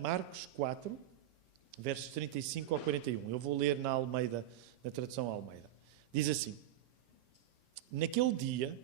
Marcos 4, versos 35 ao 41. Eu vou ler na Almeida, na tradução Almeida. Diz assim: naquele dia,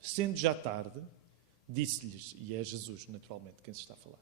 sendo já tarde, disse-lhes, e é Jesus, naturalmente, quem se está a falar,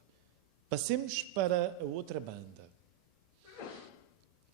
passemos para a outra banda.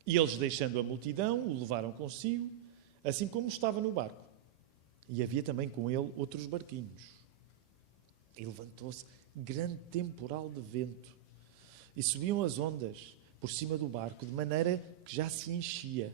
E eles, deixando a multidão, o levaram consigo, assim como estava no barco. E havia também com ele outros barquinhos. E levantou-se grande temporal de vento, e subiam as ondas por cima do barco, de maneira que já se enchia.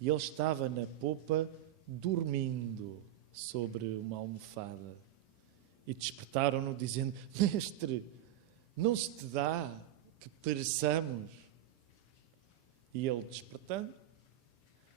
E ele estava na popa, dormindo sobre uma almofada. E despertaram-no, dizendo: Mestre, não se te dá que pereçamos? E ele, despertando,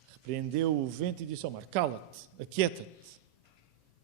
repreendeu o vento e disse ao mar: Cala-te, aquieta-te.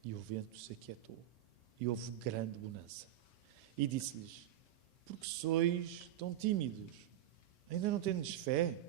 E o vento se aquietou. E houve grande bonança. E disse-lhes: porque sois tão tímidos? Ainda não tendes fé?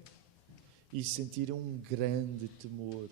E sentiram um grande temor.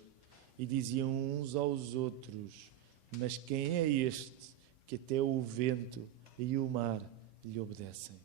E diziam uns aos outros: mas quem é este que até o vento e o mar lhe obedecem?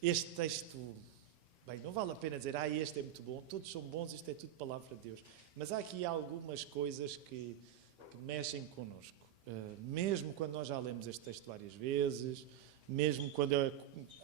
Este texto, bem, não vale a pena dizer, este é muito bom, todos são bons, isto é tudo palavra de Deus. Mas há aqui algumas coisas que mexem connosco. Mesmo quando nós já lemos este texto várias vezes, mesmo quando,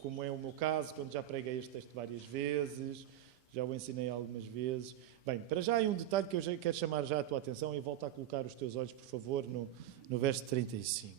como é o meu caso, quando já preguei este texto várias vezes, já o ensinei algumas vezes. Bem, para já há um detalhe que eu já quero chamar já a tua atenção e volta a colocar os teus olhos, por favor, no verso 35.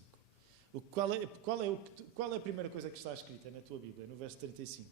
Qual é a primeira coisa que está escrita na tua Bíblia, no verso 35?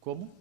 Como?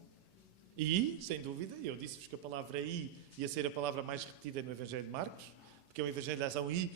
E, sem dúvida, eu disse-vos que a palavra "e" ia ser a palavra mais repetida no Evangelho de Marcos, porque é uma evangelização e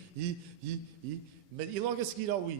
logo a seguir ao "e".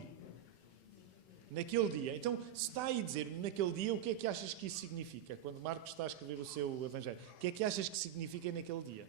Naquele dia. Então, se está aí a dizer naquele dia, o que é que achas que isso significa? Quando Marcos está a escrever o seu Evangelho, o que é que achas que significa naquele dia?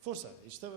Força, isto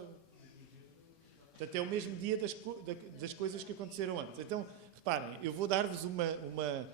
portanto, é o mesmo dia das coisas que aconteceram antes. Então, reparem, eu vou dar-vos uma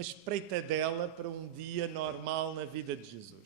espreitadela para um dia normal na vida de Jesus.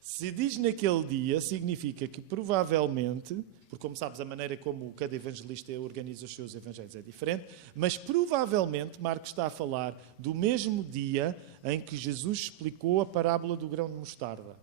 Se diz naquele dia, significa que provavelmente, porque como sabes, a maneira como cada evangelista organiza os seus evangelhos é diferente, mas provavelmente Marcos está a falar do mesmo dia em que Jesus explicou a parábola do grão de mostarda.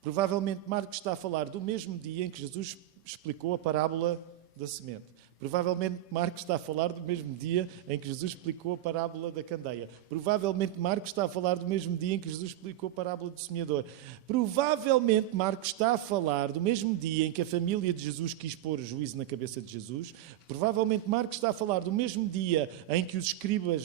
Provavelmente Marcos está a falar do mesmo dia em que Jesus explicou a parábola da semente. Provavelmente Marcos está a falar do mesmo dia em que Jesus explicou a parábola da candeia. Provavelmente Marcos está a falar do mesmo dia em que Jesus explicou a parábola do semeador. Provavelmente Marcos está a falar do mesmo dia em que a família de Jesus quis pôr juízo na cabeça de Jesus. Provavelmente Marcos está a falar do mesmo dia em que os escribas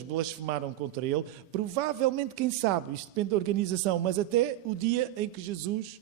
blasfemaram contra ele. Provavelmente, quem sabe, isto depende da organização, mas até o dia em que Jesus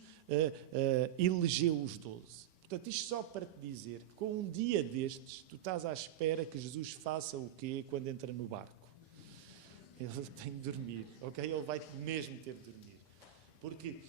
elegeu os 12. Portanto, isto só para te dizer que com um dia destes, tu estás à espera que Jesus faça o quê quando entra no barco? Ele tem de dormir, ok? Ele vai mesmo ter de dormir. Porque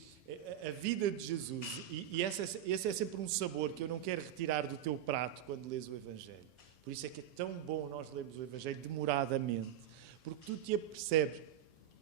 a vida de Jesus, e esse é sempre um sabor que eu não quero retirar do teu prato quando lês o Evangelho. Por isso é que é tão bom nós lermos o Evangelho demoradamente. Porque tu te apercebes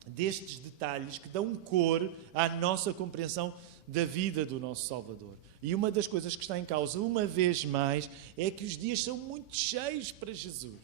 destes detalhes que dão cor à nossa compreensão da vida do nosso Salvador. E uma das coisas que está em causa, uma vez mais, é que os dias são muito cheios para Jesus.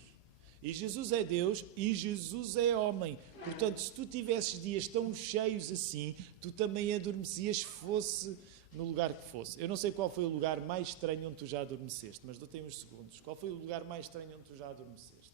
E Jesus é Deus e Jesus é homem. Portanto, se tu tivesses dias tão cheios assim, tu também adormecias, fosse no lugar que fosse. Eu não sei qual foi o lugar mais estranho onde tu já adormeceste, mas dou-te uns segundos. Qual foi o lugar mais estranho onde tu já adormeceste?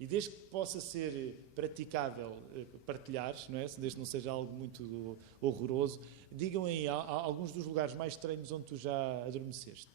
E desde que possa ser praticável partilhares, não é? Desde que não seja algo muito horroroso, digam aí alguns dos lugares mais estranhos onde tu já adormeceste.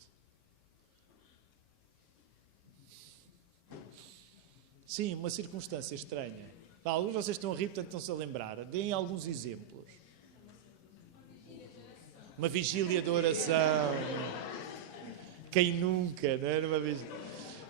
Sim, uma circunstância estranha. Alguns de vocês estão a rir, portanto estão-se a lembrar. Deem alguns exemplos. Uma vigília de oração. Quem nunca, não é? Numa vigília.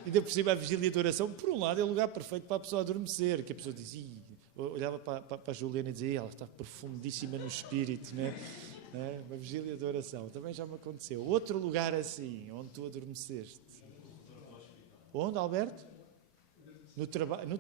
E ainda por cima a vigília de oração, por um lado, é o lugar perfeito para a pessoa adormecer, que a pessoa dizia, olhava para a Juliana e dizia, ela está profundíssima no espírito, né? Uma vigília de oração, também já me aconteceu. Outro lugar assim, onde tu adormeceste. Onde, Alberto? No trabalho.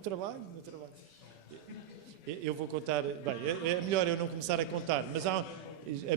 Eu vou contar, bem, é melhor eu não começar a contar, mas a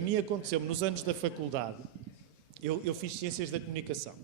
mim aconteceu-me nos anos da faculdade, eu fiz Ciências da Comunicação.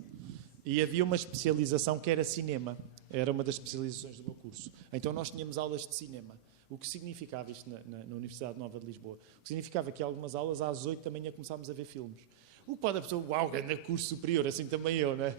E havia uma especialização que era cinema. Era uma das especializações do meu curso. Então nós tínhamos aulas de cinema. O que significava isto na Universidade Nova de Lisboa? O que significava que algumas aulas às 8 da manhã começámos a ver filmes. O que pode a pessoa, uau, grande curso superior, assim também eu, não é?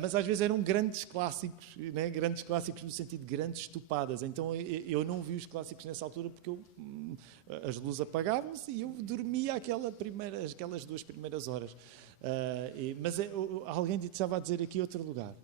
Mas às vezes eram grandes clássicos, né? Grandes clássicos no sentido de grandes estupadas. Então eu não vi os clássicos nessa altura porque as luzes apagavam-se e eu dormia aquelas 2 primeiras horas. Mas alguém estava a dizer aqui outro lugar.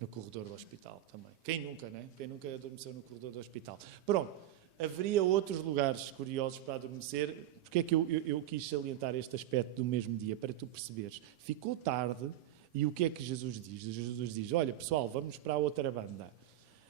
No corredor do hospital também. Quem nunca, né? Quem nunca adormeceu no corredor do hospital? Pronto, haveria outros lugares curiosos para adormecer. Porque é que eu quis salientar este aspecto do mesmo dia? Para tu perceberes. Ficou tarde e o que é que Jesus diz? Jesus diz, olha pessoal, vamos para a outra banda.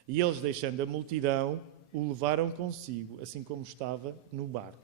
E eles, deixando a multidão, o levaram consigo, assim como estava no barco.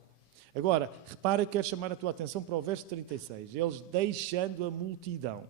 Agora, repara que quero chamar a tua atenção para o verso 36. Eles, deixando a multidão,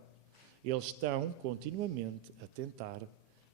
eles estão continuamente a tentar,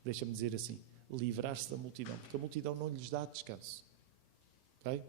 deixa-me dizer assim, livrar-se da multidão, porque a multidão não lhes dá descanso. Ok?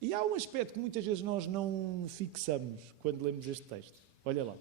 E há um aspecto que muitas vezes nós não fixamos quando lemos este texto. Olha lá.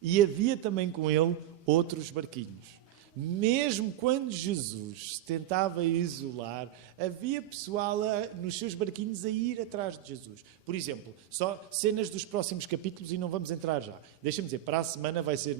E havia também com ele outros barquinhos. Mesmo quando Jesus se tentava isolar, havia pessoal nos seus barquinhos a ir atrás de Jesus. Por exemplo, só cenas dos próximos capítulos e não vamos entrar já. Deixa-me dizer, para a semana vai ser,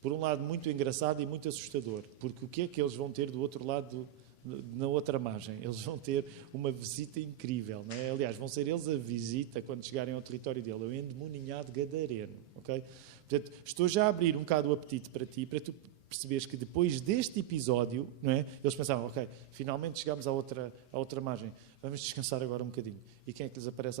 por um lado, muito engraçado e muito assustador. Porque o que é que eles vão ter do outro lado, na outra margem? Eles vão ter uma visita incrível. Não é? Aliás, vão ser eles a visita quando chegarem ao território dele. O endemoninhado gadareno. Okay? Portanto, estou já a abrir um bocado o apetite para ti, para tu percebes que depois deste episódio, não é? Eles pensavam, ok, finalmente chegamos à outra margem, vamos descansar agora um bocadinho. E quem é que lhes aparece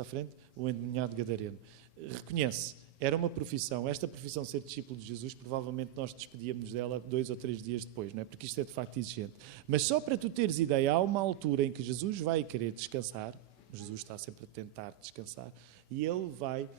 à frente? O endemoniado gadareno. Reconhece, era uma profissão, esta profissão de ser discípulo de Jesus, provavelmente nós despedíamos dela 2 ou 3 dias depois, não é? Porque isto é de facto exigente. Mas só para tu teres ideia, há uma altura em que Jesus vai querer descansar, Jesus está sempre a tentar descansar, e ele vai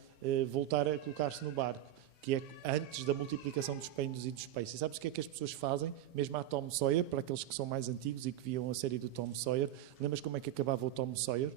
voltar a colocar-se no barco, que é antes da multiplicação dos pães e dos peixes. E sabes o que é que as pessoas fazem? Mesmo a Tom Sawyer, para aqueles que são mais antigos e que viam a série do Tom Sawyer, lembras como é que acabava o Tom Sawyer?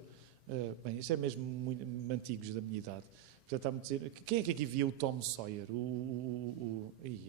Bem, isso é mesmo muito antigos da minha idade. Portanto, está-me a dizer, quem é que aqui via o Tom Sawyer?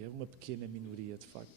É uma pequena minoria, de facto.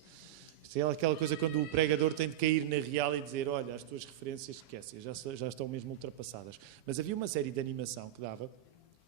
Isto é aquela coisa quando o pregador tem de cair na real e dizer, olha, as tuas referências, esquece, já estão mesmo ultrapassadas. Mas havia uma série de animação que dava,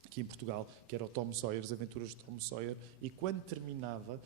aqui em Portugal, que era o Tom Sawyer, as aventuras de Tom Sawyer, e quando terminava,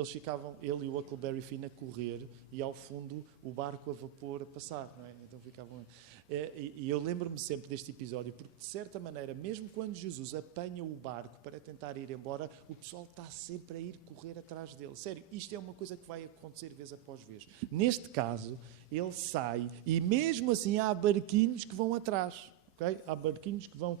ele e o Huckleberry Finn a correr e ao fundo o barco a vapor a passar, não é? Então ficavam... E eu lembro-me sempre deste episódio, porque de certa maneira, mesmo quando Jesus apanha o barco para tentar ir embora, o pessoal está sempre a ir correr atrás dele. Sério, isto é uma coisa que vai acontecer vez após vez. Neste caso, ele sai e mesmo assim há barquinhos que vão atrás. Okay? Há barquinhos que vão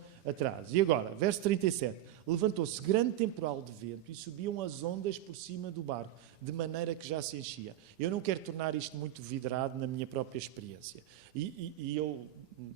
atrás. E agora, verso 37. Levantou-se grande temporal de vento e subiam as ondas por cima do barco, de maneira que já se enchia. Eu não quero tornar isto muito vidrado na minha própria experiência. E eu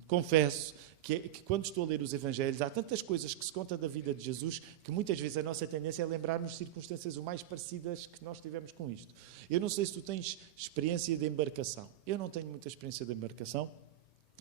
confesso que quando estou a ler os Evangelhos, há tantas coisas que se conta da vida de Jesus que muitas vezes a nossa tendência é lembrar-nos circunstâncias o mais parecidas que nós tivemos com isto. Eu não sei se tu tens experiência de embarcação. Eu não tenho muita experiência de embarcação.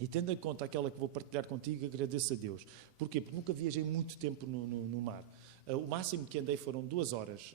E tendo em conta aquela que vou partilhar contigo, agradeço a Deus. Porquê? Porque nunca viajei muito tempo no mar. O máximo que andei foram 2 horas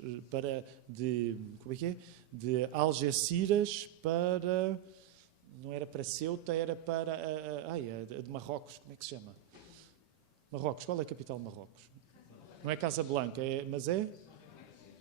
de Algeciras para... Não era para Ceuta, era para... de Marrocos. Como é que se chama? Marrocos. Qual é a capital de Marrocos? Não é Casablanca, mas é?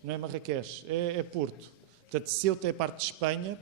Não é Marrakech, é Porto. Portanto, Ceuta é parte de Espanha,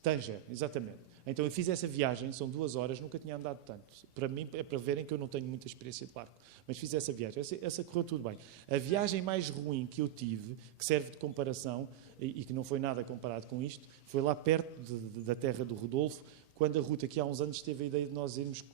Tanger, exatamente. Então eu fiz essa viagem, são 2 horas, nunca tinha andado tanto. Para mim, é para verem que eu não tenho muita experiência de barco. Mas fiz essa viagem, essa correu tudo bem. A viagem mais ruim que eu tive, que serve de comparação, e que não foi nada comparado com isto, foi lá perto da terra do Rodolfo, quando a Ruta, que há uns anos teve a ideia de nós irmos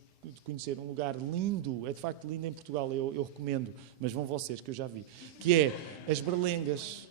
conhecer um lugar lindo, é de facto lindo em Portugal, eu recomendo, mas vão vocês, que eu já vi, que é as Berlengas.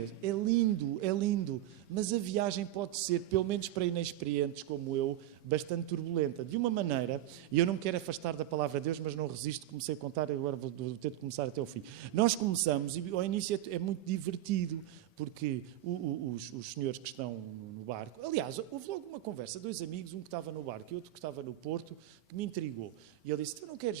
É lindo, mas a viagem pode ser, pelo menos para inexperientes como eu, bastante turbulenta. De uma maneira, e eu não me quero afastar da palavra de Deus, mas não resisto, comecei a contar, agora vou ter de começar até o fim. Nós começamos, e ao início é muito divertido, porque os senhores que estão no barco... Aliás, houve logo uma conversa, 2 amigos, um que estava no barco e outro que estava no Porto, que me intrigou. E ele disse, tu não queres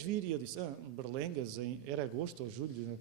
vir? E eu disse, Berlengas, era agosto ou julho,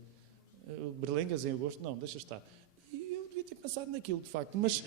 Berlengas em agosto? Não, deixa estar. E eu devia devia ter pensado naquilo, de facto. Mas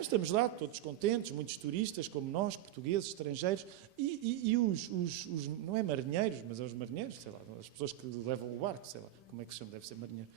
estamos lá, todos contentes, muitos turistas, como nós, portugueses, estrangeiros, e os não é marinheiros, mas é os marinheiros, sei lá, as pessoas que levam o barco, sei lá, como é que se chama, deve ser marinheiro.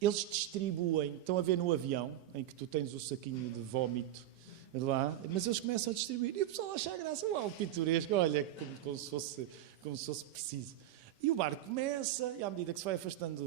Eles distribuem, estão a ver no avião, em que tu tens o saquinho de vómito lá, mas eles começam a distribuir. E o pessoal acha a graça, uau, pitoresco, olha, como se fosse preciso. E o barco começa, e à medida que se vai afastando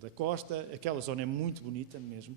da costa, aquela zona é muito bonita mesmo,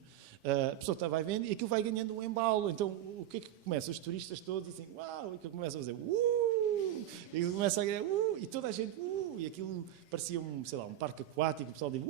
a pessoa vai vendo e aquilo vai ganhando um embalo. Então, o que é que começa? Os turistas todos dizem, uau, e aquilo começa a fazer, e aquilo começa a ganhar, e toda a gente, e aquilo parecia um parque aquático, o pessoal diz,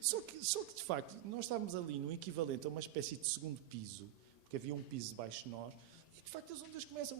Só que, de facto, nós estávamos ali no equivalente a uma espécie de segundo piso, porque havia um piso debaixo de nós, e, de facto, as ondas começam,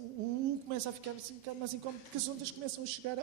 começa a ficar assim, um bocado mais incómodo, porque as ondas começam a chegar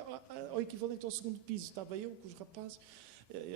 ao equivalente ao segundo piso. Estava eu com os rapazes,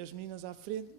as meninas à frente,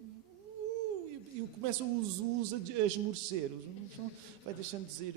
e começam os a esmorecer, vai deixando de dizer,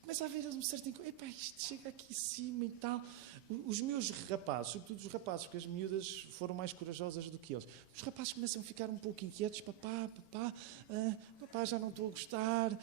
começa a ver um certo encontro, epá, isto chega aqui em cima e tal. Os meus rapazes, sobretudo os rapazes, porque as miúdas foram mais corajosas do que eles, os rapazes começam a ficar um pouco inquietos, papá, já não estou a gostar,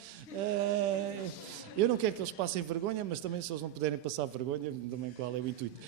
eu não quero que eles passem vergonha, mas também se eles não puderem passar vergonha, também qual é o intuito.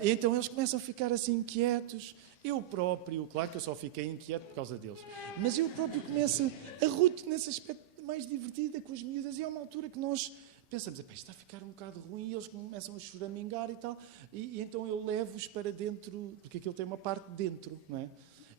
Então eles começam a ficar assim inquietos. Eu próprio, claro que eu só fiquei inquieto por causa deles, mas eu próprio começo a ruto nesse aspecto mais divertido com as miúdas, e é uma altura que nós pensamos, isto está a ficar um bocado ruim, e eles começam a choramingar e tal, e então eu levo-os para dentro, porque aquilo tem uma parte de dentro, não é?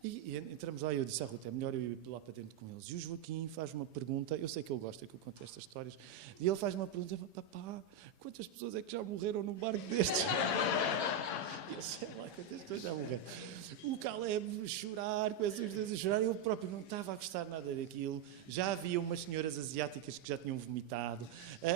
E entramos lá e eu disse à Ruth, é melhor eu ir lá para dentro com eles. E o Joaquim faz uma pergunta, eu sei que ele gosta que eu conte estas histórias, e ele faz uma pergunta, papá, quantas pessoas é que já morreram num barco destes? Eu sei lá quantas pessoas já morreram. O Caleb chorar, com esses dois a chorar, eu próprio não estava a gostar nada daquilo. Já havia umas senhoras asiáticas que já tinham vomitado.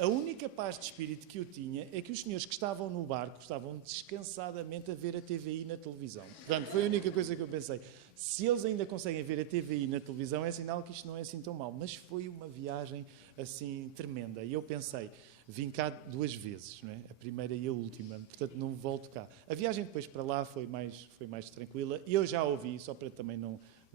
A única paz de espírito que eu tinha é que os senhores que estavam no barco estavam descansadamente a ver a TVI na televisão. Portanto, foi a única coisa que eu pensei. Se eles ainda conseguem ver a TVI na televisão, é sinal que isto não é assim tão mau. Mas foi uma viagem assim tremenda. E eu pensei, vim cá 2 vezes, não é? A primeira e a última, portanto não volto cá. A viagem depois para lá foi mais tranquila, e eu já ouvi, só para também não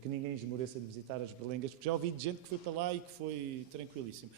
que ninguém esmoreça de visitar as Berlengas, porque já ouvi de gente que foi para lá e que foi tranquilíssimo.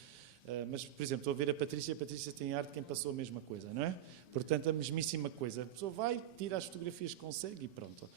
Mas, por exemplo, estou a ver a Patrícia tem arte, quem passou a mesma coisa, não é? Portanto, a mesmíssima coisa. A pessoa vai, tira as fotografias que consegue e pronto.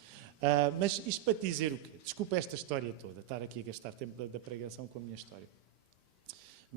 Mas isto para te dizer o quê? Desculpa esta história toda, estar aqui a gastar tempo da pregação com a minha história.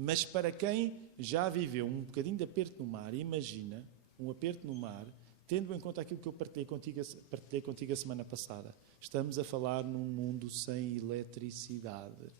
Mas para quem já viveu um bocadinho de aperto no mar, imagina um aperto no mar, tendo em conta aquilo que eu partilhei contigo a semana passada. Estamos a falar num mundo sem eletricidade.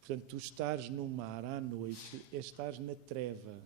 Portanto, tu estares no mar à noite, estás na treva.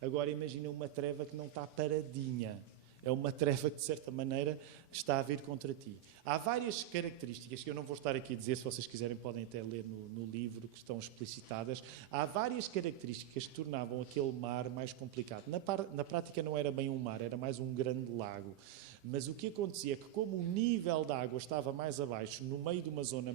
Agora imagina uma treva que não está paradinha. É uma treva que, de certa maneira, está a vir contra ti. Há várias características que eu não vou estar aqui a dizer, se vocês quiserem podem até ler no livro, que estão explicitadas. Há várias características que tornavam aquele mar mais complicado. Na prática não era bem um mar, era mais um grande lago. Mas o que acontecia é que, como o nível da água estava mais abaixo, no meio de uma zona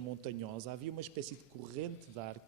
montanhosa, havia uma espécie de corrente de ar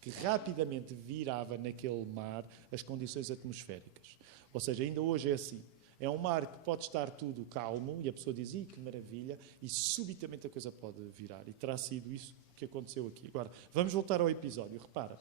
que rapidamente virava naquele mar as condições atmosféricas. Ou seja, ainda hoje é assim. É um mar que pode estar tudo calmo e a pessoa diz, que maravilha, e subitamente a coisa pode virar. E terá sido isso que aconteceu aqui. Agora, vamos voltar ao episódio. Repara.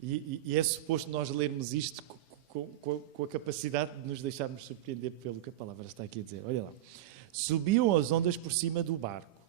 E é suposto nós lermos isto com a capacidade de nos deixarmos surpreender pelo que a palavra está aqui a dizer. Olha lá. Subiam as ondas por cima do barco,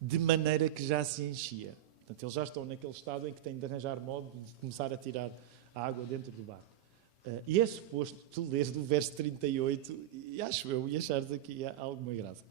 de maneira que já se enchia. Portanto, eles já estão naquele estado em que têm de arranjar modo de começar a tirar a água dentro do barco. E é suposto tu leres do verso 38, e acho eu, e achares aqui alguma graça.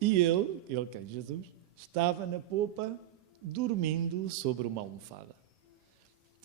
E ele quem? Jesus, estava na popa, dormindo sobre uma almofada.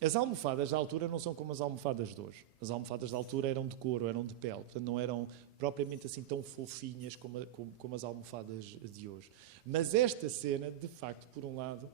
As almofadas da altura não são como as almofadas de hoje. As almofadas da altura eram de couro, eram de pele, portanto não eram propriamente assim tão fofinhas como as almofadas de hoje. Mas esta cena, de facto, por um lado,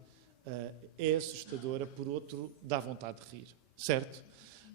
é assustadora, por outro, dá vontade de rir, certo?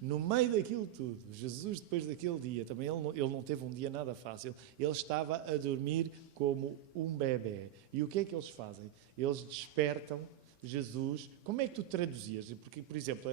No meio daquilo tudo, Jesus, depois daquele dia, também ele não teve um dia nada fácil, ele estava a dormir como um bebê. E o que é que eles fazem? Eles despertam Jesus. Como é que tu traduzias? Porque, por exemplo,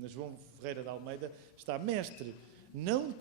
na João Ferreira de Almeida está mestre, não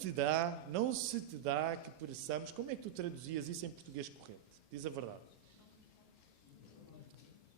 se te dá que pereçamos. Como é que tu traduzias isso em português correto? Diz a verdade.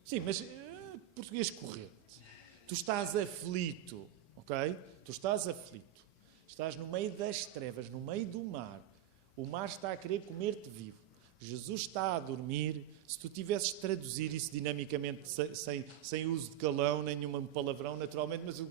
Sim, mas português correto. Tu estás aflito, ok? Tu estás aflito. Estás no meio das trevas, no meio do mar. O mar está a querer comer-te vivo. Jesus está a dormir. Se tu tivesses de traduzir isso dinamicamente, sem uso de calão, nenhum palavrão, naturalmente, mas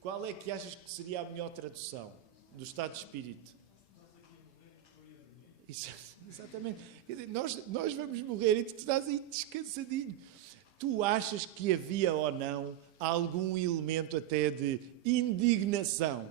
qual é que achas que seria a melhor tradução do estado de espírito? Exatamente. Quer dizer, nós vamos morrer e tu estás aí descansadinho. Tu achas que havia ou não algum elemento até de indignação?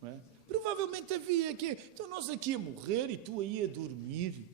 Não é? Provavelmente havia. Então nós aqui a morrer e tu aí a dormir.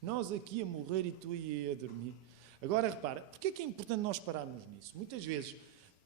Nós aqui a morrer e tu aí a dormir. Agora repara, porque é que é importante nós pararmos nisso? Muitas vezes,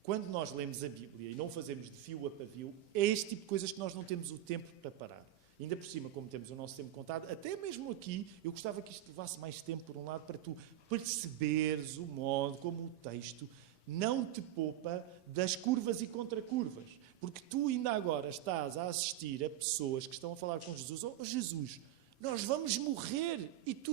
quando nós lemos a Bíblia e não fazemos de fio a pavio, é este tipo de coisas que nós não temos o tempo para parar. Ainda por cima, como temos o nosso tempo contado, até mesmo aqui, eu gostava que isto levasse mais tempo, por um lado, para tu perceberes o modo como o texto não te poupa das curvas e contracurvas. Porque tu ainda agora estás a assistir a pessoas que estão a falar com Jesus. Oh, Jesus, nós vamos morrer e tu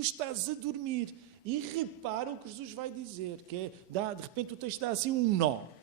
estás a dormir. E repara o que Jesus vai dizer, que é, de repente o texto dá assim um nó.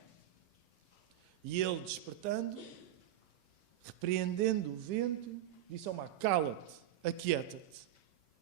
E ele, despertando, repreendendo o vento, disse ao mar, cala-te, aquieta-te.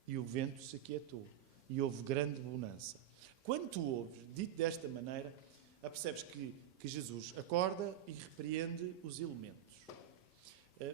E o vento se aquietou. E houve grande bonança. Quando tu ouves, dito desta maneira, percebes que Jesus acorda e repreende os elementos.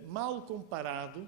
Mal comparado,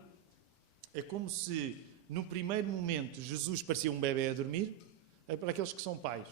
é como se, no primeiro momento, Jesus parecia um bebê a dormir. É para aqueles que são pais.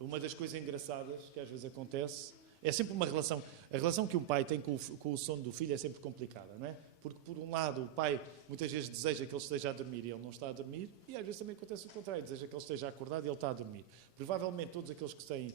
Uma das coisas engraçadas que às vezes acontece é sempre uma relação. A relação que um pai tem com o sono do filho é sempre complicada, não é? Porque, por um lado, o pai muitas vezes deseja que ele esteja a dormir e ele não está a dormir, e às vezes também acontece o contrário, deseja que ele esteja acordado e ele está a dormir. Provavelmente todos aqueles que têm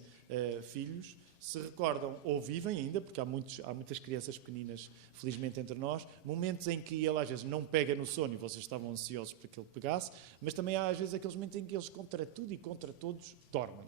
filhos se recordam, ou vivem ainda, porque há muitas crianças pequeninas, felizmente, entre nós, momentos em que ele às vezes não pega no sono e vocês estavam ansiosos para que ele pegasse, mas também há às vezes aqueles momentos em que eles, contra tudo e contra todos, dormem.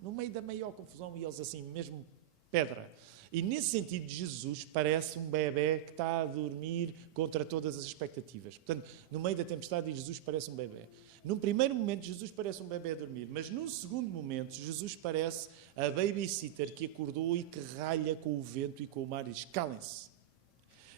No meio da maior confusão, e eles assim, mesmo pedra. E nesse sentido, Jesus parece um bebê que está a dormir contra todas as expectativas. Portanto, no meio da tempestade, Jesus parece um bebê. Num primeiro momento, Jesus parece um bebê a dormir. Mas num segundo momento, Jesus parece a babysitter que acordou e que ralha com o vento e com o mar e diz, calem-se.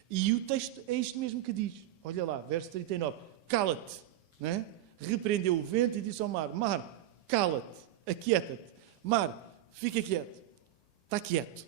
E o texto é isto mesmo que diz. Olha lá, verso 39. Cala-te. Não é? Repreendeu o vento e disse ao mar, mar, cala-te, aquieta-te. Mar, fica quieto. Está quieto.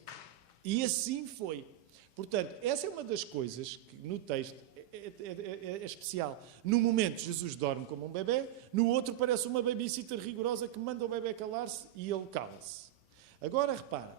E assim foi. Portanto, essa é uma das coisas que no texto é especial. No momento, Jesus dorme como um bebê. No outro, parece uma babysitter rigorosa que manda o bebê calar-se e ele cala-se. Agora, repara.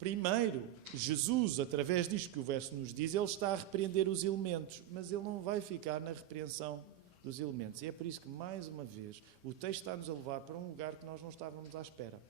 Primeiro, Jesus, através disto que o verso nos diz, ele está a repreender os elementos. Mas ele não vai ficar na repreensão dos elementos. E é por isso que, mais uma vez, o texto está-nos a levar para um lugar que nós não estávamos à espera.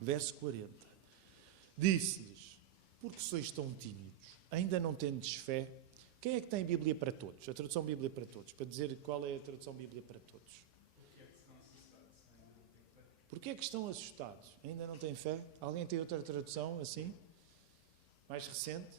Verso 40. Disse-lhes, porque sois tão tímidos, ainda não tendes fé? Quem é que tem Bíblia para todos? A tradução Bíblia para todos. Para dizer qual é a tradução Bíblia para todos. Porquê é que estão assustados? Ainda não têm fé? Alguém tem outra tradução assim? Mais recente?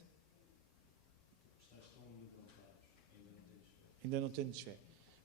Ainda não tendes fé.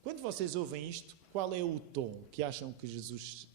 Quando vocês ouvem isto, qual é o tom que acham que Jesus...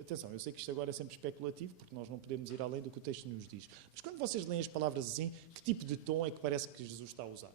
Atenção, eu sei que isto agora é sempre especulativo, porque nós não podemos ir além do que o texto nos diz. Mas quando vocês leem as palavras assim, que tipo de tom é que parece que Jesus está a usar?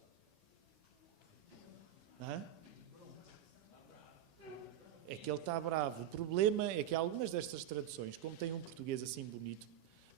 É que ele está bravo. O problema é que algumas destas traduções, como tem um português assim bonito,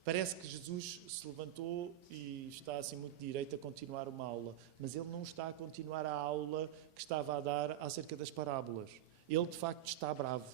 parece que Jesus se levantou e está assim muito direito a continuar uma aula. Mas ele não está a continuar a aula que estava a dar acerca das parábolas. Ele, de facto, está bravo.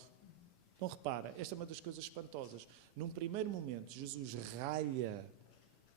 Então, repara, esta é uma das coisas espantosas. Num primeiro momento, Jesus ralha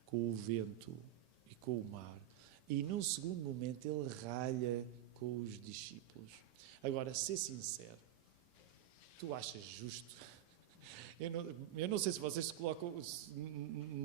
com o vento e com o mar. E num segundo momento, ele ralha com os discípulos. Agora, ser sincero, tu achas justo? Eu não sei se vocês se colocam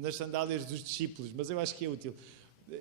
nas sandálias dos discípulos, mas eu acho que é útil.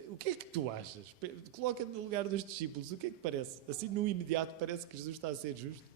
O que é que tu achas? Coloca-te no lugar dos discípulos. O que é que parece? Assim, no imediato, parece que Jesus está a ser justo?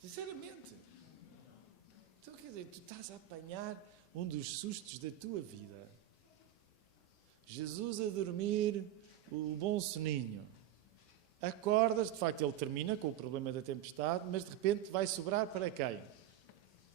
Sinceramente. Então, quer dizer, tu estás a apanhar um dos sustos da tua vida. Jesus a dormir o bom soninho. Acordas, de facto ele termina com o problema da tempestade, mas de repente vai sobrar para quem?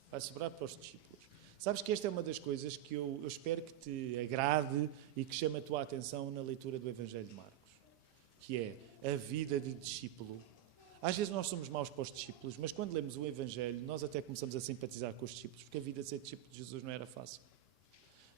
Vai sobrar para os discípulos. Sabes que esta é uma das coisas que eu espero que te agrade e que chame a tua atenção na leitura do Evangelho de Marcos, que é a vida de discípulo. Às vezes nós somos maus para os discípulos, mas quando lemos o Evangelho, nós até começamos a simpatizar com os discípulos, porque a vida de ser discípulo de Jesus não era fácil.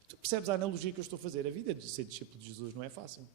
Tu percebes a analogia que eu estou a fazer? A vida de ser discípulo de Jesus não é fácil.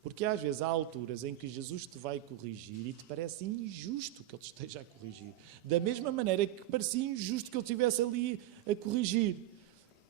Porque às vezes há alturas em que Jesus te vai corrigir e te parece injusto que ele te esteja a corrigir. Da mesma maneira que parecia injusto que ele estivesse ali a corrigir.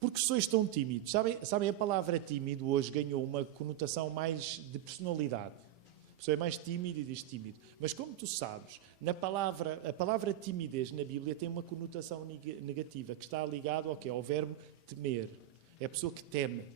Porque sois tão tímidos. Sabem, a palavra tímido hoje ganhou uma conotação mais de personalidade. A pessoa é mais tímida e diz tímido. Mas como tu sabes, a palavra timidez na Bíblia tem uma conotação negativa, que está ligado ao quê? Ao verbo temer. É a pessoa que teme.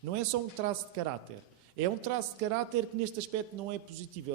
Não é só um traço de caráter. É um traço de caráter que neste aspecto não é positivo.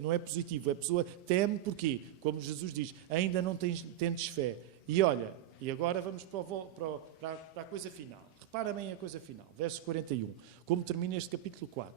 Não é positivo. A pessoa teme porquê? Como Jesus diz, ainda não tens fé. E olha, e agora vamos para a coisa final. Repara bem a coisa final. Verso 41. Como termina este capítulo 4.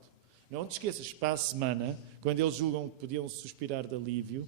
Não te esqueças, para a semana, quando eles julgam que podiam suspirar de alívio,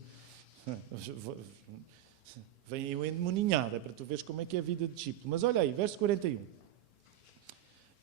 vem o endemoninhado, é para tu veres como é que é a vida de discípulo. Mas olha aí, verso 41.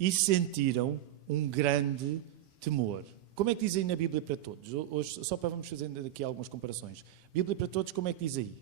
E sentiram um grande temor. Como é que diz aí na Bíblia para todos? Hoje, só para vamos fazer aqui algumas comparações. Bíblia para todos, como é que diz aí?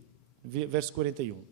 Verso 41.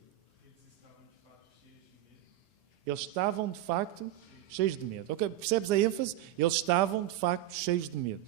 Eles estavam de facto cheios de medo. Ok, percebes a ênfase? Eles estavam de facto cheios de medo.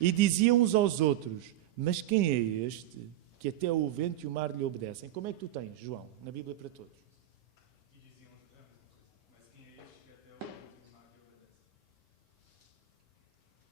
E diziam uns aos outros, mas quem é este que até o vento e o mar lhe obedecem? Como é que tu tens, João, na Bíblia para todos?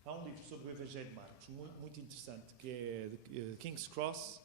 Há um livro sobre o Evangelho de Marcos, muito interessante, que é King's Cross,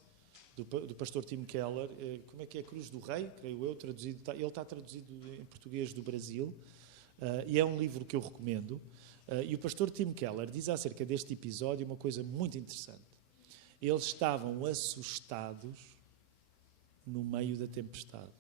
do pastor Tim Keller. Como é que é? Cruz do Rei, creio eu, traduzido. Ele está traduzido em português do Brasil, e é um livro que eu recomendo. E o pastor Tim Keller diz acerca deste episódio uma coisa muito interessante. Eles estavam assustados no meio da tempestade.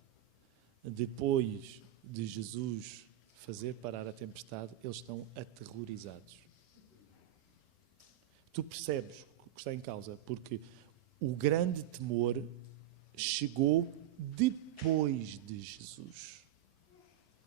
Depois de Jesus fazer parar a tempestade, eles estão aterrorizados. Tu percebes o que está em causa, porque o grande temor chegou depois de Jesus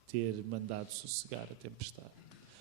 ter mandado sossegar a tempestade.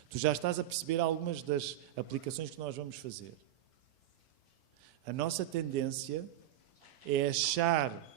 Tu já estás a perceber algumas das aplicações que nós vamos fazer. A nossa tendência é achar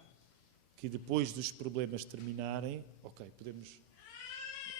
que depois dos problemas terminarem, ok, podemos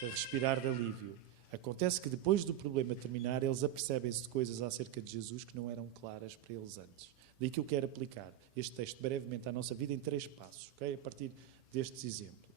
respirar de alívio. Acontece que depois do problema terminar, eles apercebem-se de coisas acerca de Jesus que não eram claras para eles antes. Daí que eu quero aplicar este texto brevemente à nossa vida em 3 passos, ok? A partir destes exemplos.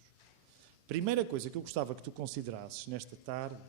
Primeira coisa que eu gostava que tu considerasses nesta tarde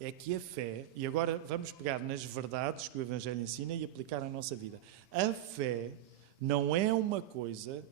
é que a fé, e agora vamos pegar nas verdades que o Evangelho ensina e aplicar à nossa vida. A fé não é uma coisa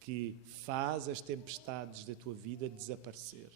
que faz as tempestades da tua vida desaparecer.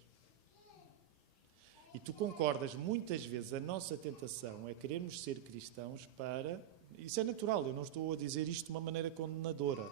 E tu concordas, muitas vezes a nossa tentação é querermos ser cristãos para... Isso é natural, eu não estou a dizer isto de uma maneira condenadora.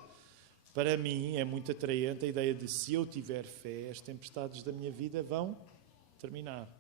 Para mim é muito atraente a ideia de se eu tiver fé, as tempestades da minha vida vão terminar.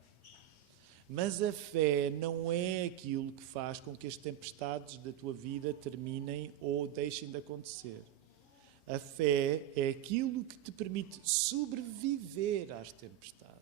Mas a fé não é aquilo que faz com que as tempestades da tua vida terminem ou deixem de acontecer. A fé é aquilo que te permite sobreviver às tempestades.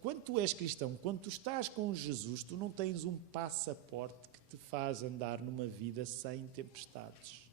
Quando tu és cristão, quando tu estás com Jesus, tu não tens um passaporte que te faz andar numa vida sem tempestades.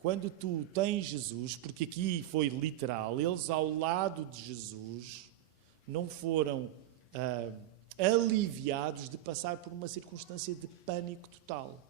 Quando tu tens Jesus, porque aqui foi literal, eles ao lado de Jesus não foram aliviados de passar por uma circunstância de pânico total.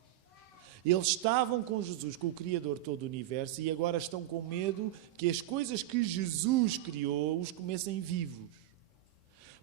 Eles estavam com Jesus, com o Criador de todo o universo, e agora estão com medo que as coisas que Jesus criou os comecem vivos.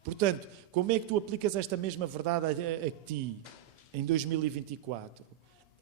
Portanto, como é que tu aplicas esta mesma verdade a ti, em 2024?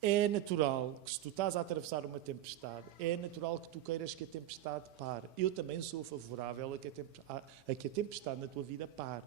É natural que se tu estás a atravessar uma tempestade, é natural que tu queiras que a tempestade pare. Eu também sou favorável a que a tempestade na tua vida pare.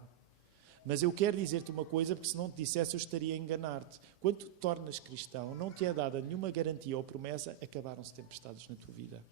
Mas eu quero dizer-te uma coisa, porque se não te dissesse eu estaria a enganar-te. Quando tu te tornas cristão, não te é dada nenhuma garantia ou promessa, acabaram-se tempestades na tua vida.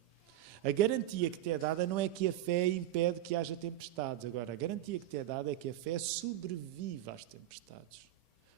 A garantia que te é dada não é que a fé impede que haja tempestades. Agora, a garantia que te é dada é que a fé sobrevive às tempestades.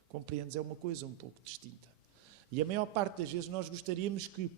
Compreendes? É uma coisa um pouco distinta. E a maior parte das vezes nós gostaríamos que,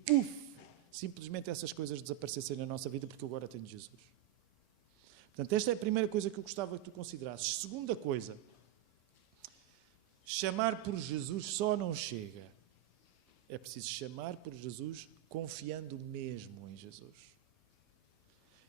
simplesmente essas coisas desaparecessem na nossa vida porque eu agora tenho Jesus. Portanto, esta é a primeira coisa que eu gostava que tu considerasses. Segunda coisa, chamar por Jesus só não chega. É preciso chamar por Jesus confiando mesmo em Jesus.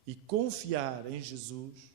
E confiar em Jesus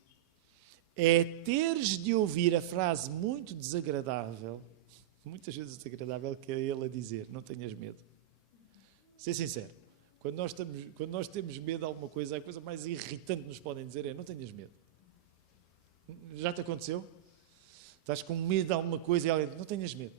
é teres de ouvir a frase muito desagradável, muitas vezes desagradável, que é ele a dizer, não tenhas medo. Ser sincero, quando nós temos medo de alguma coisa, a coisa mais irritante que nos podem dizer é, não tenhas medo. Já te aconteceu? Estás com medo de alguma coisa e alguém diz, não tenhas medo.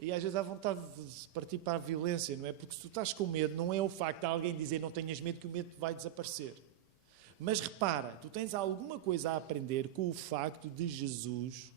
E às vezes há vontade de partir para a violência, não é? Porque se tu estás com medo, não é o facto de alguém dizer não tenhas medo que o medo vai desaparecer. Mas repara, tu tens alguma coisa a aprender com o facto de Jesus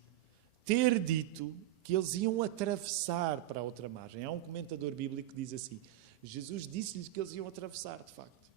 ter dito que eles iam atravessar para a outra margem. Há um comentador bíblico que diz assim, Jesus disse-lhes que eles iam atravessar, de facto.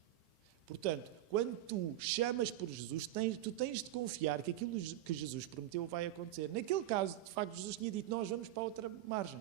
Portanto, quando tu chamas por Jesus, tu tens de confiar que aquilo que Jesus prometeu vai acontecer. Naquele caso, de facto, Jesus tinha dito, nós vamos para a outra margem.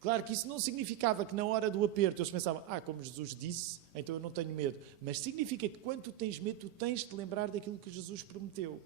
Claro que isso não significava que na hora do aperto eles pensavam, como Jesus disse, então eu não tenho medo. Mas significa que quando tu tens medo, tu tens de te lembrar daquilo que Jesus prometeu.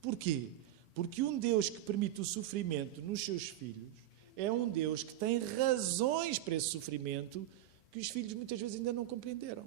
Porquê? Porque um Deus que permite o sofrimento nos seus filhos é um Deus que tem razões para esse sofrimento que os filhos muitas vezes ainda não compreenderam.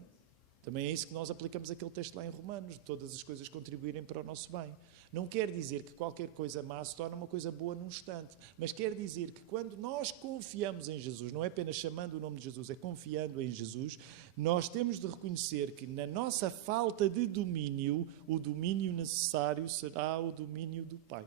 Também é isso que nós aplicamos aquele texto lá em Romanos, de todas as coisas contribuírem para o nosso bem. Não quer dizer que qualquer coisa má se torna uma coisa boa num instante, mas quer dizer que quando nós confiamos em Jesus, não é apenas chamando o nome de Jesus, é confiando em Jesus, nós temos de reconhecer que na nossa falta de domínio, o domínio necessário será o domínio do Pai.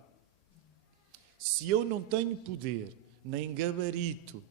Se eu não tenho poder, nem gabarito,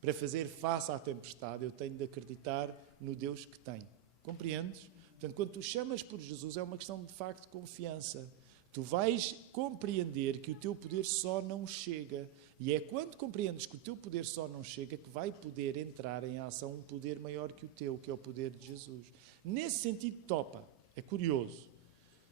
para fazer face à tempestade, eu tenho de acreditar no Deus que tem. Compreendes? Portanto, quando tu chamas por Jesus, é uma questão de facto de confiança. Tu vais compreender que o teu poder só não chega. E é quando compreendes que o teu poder só não chega que vai poder entrar em ação um poder maior que o teu, que é o poder de Jesus. Nesse sentido, topa. É curioso.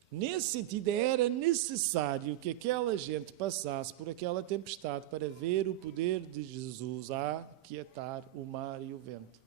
Nesse sentido, era necessário que aquela gente passasse por aquela tempestade para ver o poder de Jesus a aquietar o mar e o vento.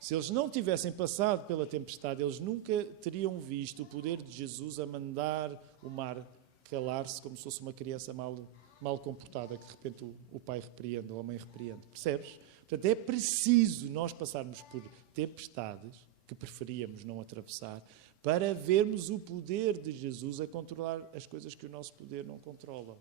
Se eles não tivessem passado pela tempestade, eles nunca teriam visto o poder de Jesus a mandar o mar calar-se como se fosse uma criança mal comportada, que de repente o pai repreende ou a mãe repreende. Percebes? Portanto, é preciso nós passarmos por tempestades, que preferíamos não atravessar, para vermos o poder de Jesus a controlar as coisas que o nosso poder não controla.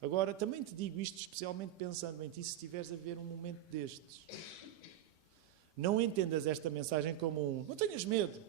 Agora, também te digo isto especialmente pensando em ti, se estiveres a ver um momento destes. Não entendas esta mensagem como não tenhas medo,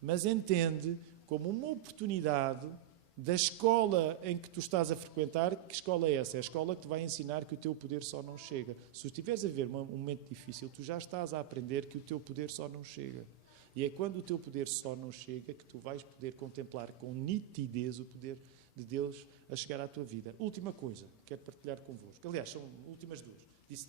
mas entende como uma oportunidade da escola em que tu estás a frequentar. Que escola é essa? É a escola que te vai ensinar que o teu poder só não chega. Se estiveres a ver um momento difícil, tu já estás a aprender que o teu poder só não chega. E é quando o teu poder só não chega que tu vais poder contemplar com nitidez o poder de Deus a chegar à tua vida. Última coisa que quero partilhar convosco. Aliás, são últimas duas. Disse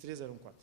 3, eram 4.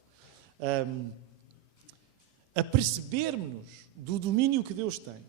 A percebermos do domínio que Deus tem,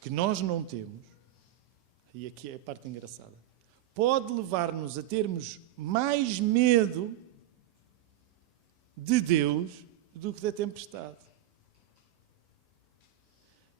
que nós não temos, e aqui é a parte engraçada, pode levar-nos a termos mais medo de Deus do que da tempestade.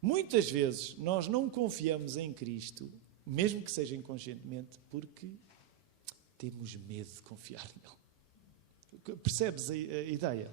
Muitas vezes nós não confiamos em Cristo, mesmo que seja inconscientemente, porque temos medo de confiar nele. Percebes a ideia?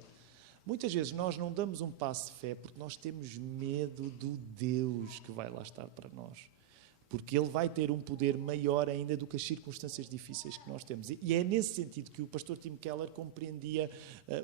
Muitas vezes nós não damos um passo de fé porque nós temos medo do Deus que vai lá estar para nós. Porque Ele vai ter um poder maior ainda do que as circunstâncias difíceis que nós temos. E é nesse sentido que o pastor Tim Keller compreendia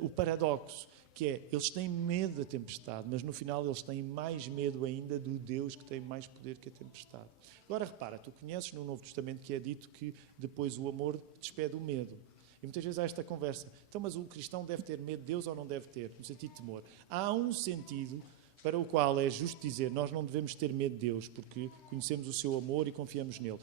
o paradoxo, que é, eles têm medo da tempestade, mas no final eles têm mais medo ainda do Deus que tem mais poder que a tempestade. Agora repara, tu conheces no Novo Testamento que é dito que depois o amor despede o medo. E muitas vezes há esta conversa, então mas o cristão deve ter medo de Deus ou não deve ter? No sentido de temor. Há um sentido para o qual é justo dizer, nós não devemos ter medo de Deus, porque conhecemos o seu amor e confiamos nele.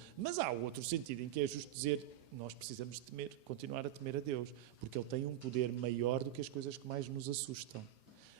Mas há outro sentido em que é justo dizer, nós precisamos de temer, continuar a temer a Deus, porque Ele tem um poder maior do que as coisas que mais nos assustam.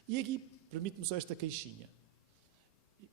E aqui permite-me só esta queixinha.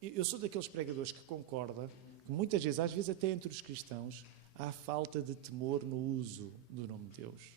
Eu sou daqueles pregadores que concorda que muitas vezes, às vezes até entre os cristãos, há falta de temor no uso do nome de Deus.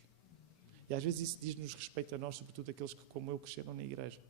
E às vezes isso diz-nos respeito a nós, sobretudo aqueles que, como eu, cresceram na igreja.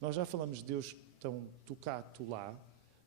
Nós já falamos de Deus tão tu cá, tu lá,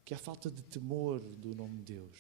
que há falta de temor do nome de Deus.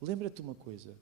Lembra-te uma coisa,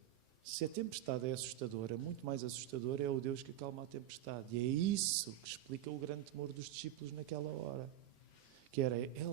se a tempestade é assustadora, muito mais assustador é o Deus que acalma a tempestade. E é isso que explica o grande temor dos discípulos naquela hora. Que era, é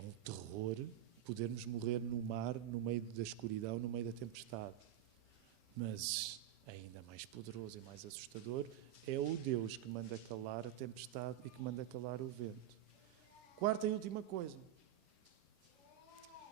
um terror podermos morrer no mar, no meio da escuridão, no meio da tempestade. Mas ainda mais poderoso e mais assustador é o Deus que manda calar a tempestade e que manda calar o vento. Quarta e última coisa.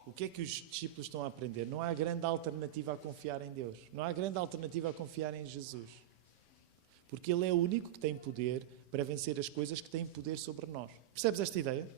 O que é que os discípulos estão a aprender? Não há grande alternativa a confiar em Deus. Não há grande alternativa a confiar em Jesus. Porque Ele é o único que tem poder para vencer as coisas que têm poder sobre nós. Percebes esta ideia?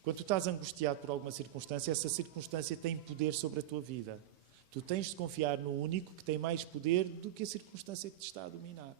Quando tu estás angustiado por alguma circunstância, essa circunstância tem poder sobre a tua vida. Tu tens de confiar no único que tem mais poder do que a circunstância que te está a dominar.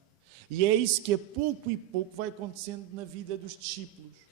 E é isso que a pouco e pouco vai acontecendo na vida dos discípulos.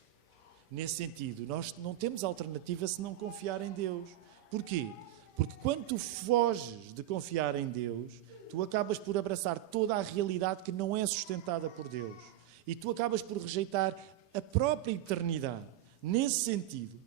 Nesse sentido, nós não temos alternativa se não confiar em Deus. Porquê? Porque quando tu foges de confiar em Deus, tu acabas por abraçar toda a realidade que não é sustentada por Deus. E tu acabas por rejeitar a própria eternidade. Nesse sentido,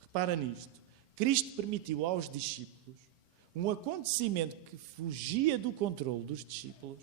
repara nisto, Cristo permitiu aos discípulos um acontecimento que fugia do controle dos discípulos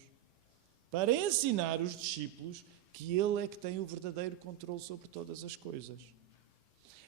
para ensinar os discípulos que Ele é que tem o verdadeiro controle sobre todas as coisas.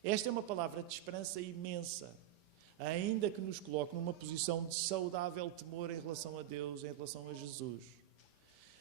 Esta é uma palavra de esperança imensa, ainda que nos coloque numa posição de saudável temor em relação a Deus, em relação a Jesus.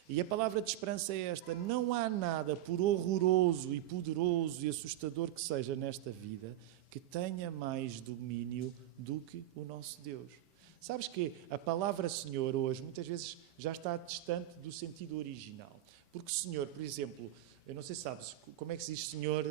E a palavra de esperança é esta: não há nada, por horroroso e poderoso e assustador que seja nesta vida, que tenha mais domínio do que o nosso Deus. Sabes que a palavra Senhor hoje muitas vezes já está distante do sentido original. Porque Senhor, por exemplo, eu não sei se sabes, como é que se diz Senhor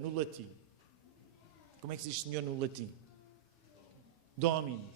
no latim? Como é que se diz Senhor no latim? Dominus.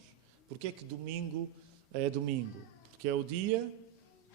Porquê é que domingo é domingo? Porque é o dia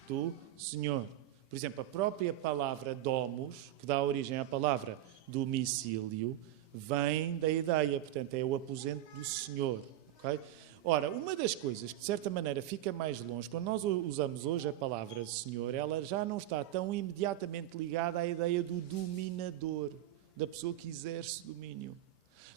do Senhor. Por exemplo, a própria palavra domus, que dá origem à palavra domicílio, vem da ideia, portanto, é o aposento do Senhor. Okay? Ora, uma das coisas que, de certa maneira, fica mais longe, quando nós usamos hoje a palavra Senhor, ela já não está tão imediatamente ligada à ideia do dominador, da pessoa que exerce domínio.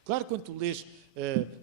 Claro, quando tu lês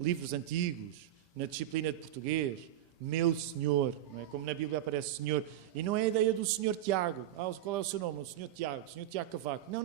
livros antigos, na disciplina de português, meu Senhor, não é? Como na Bíblia aparece Senhor, e não é a ideia do Senhor Tiago. Qual é o seu nome? O Senhor Tiago Cavaco. Não.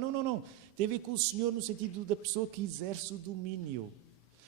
Tem a ver com o Senhor no sentido da pessoa que exerce o domínio.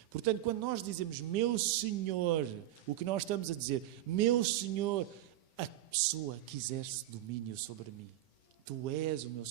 Portanto, quando nós dizemos meu Senhor, o que nós estamos a dizer, meu Senhor, a pessoa que exerce domínio sobre mim. Tu és o meu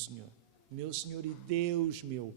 Senhor e Deus meu.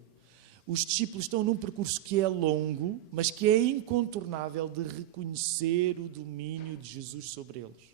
Os discípulos estão num percurso que é longo, mas que é incontornável de reconhecer o domínio de Jesus sobre eles.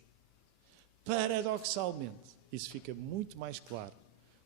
Paradoxalmente, isso fica muito mais claro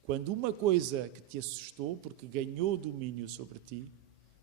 quando uma coisa que te assustou, porque ganhou domínio sobre ti,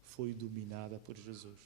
foi dominada por Jesus.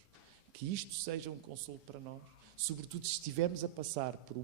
Que isto seja um consolo para nós, sobretudo se estivermos a passar por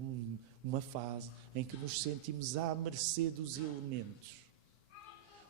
uma fase em que nos sentimos à mercê dos elementos.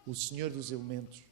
O Senhor dos elementos,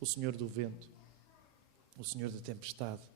o Senhor do vento, o Senhor da tempestade,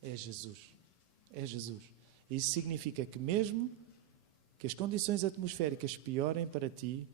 é Jesus. É Jesus. Isso significa que mesmo que as condições atmosféricas piorem para ti,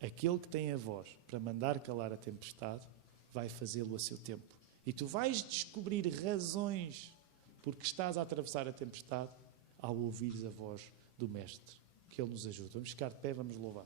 aquele que tem a voz para mandar calar a tempestade vai fazê-lo a seu tempo. E tu vais descobrir razões porque estás a atravessar a tempestade ao ouvires a voz do Mestre. Que Ele nos ajude. Vamos ficar de pé, vamos louvar.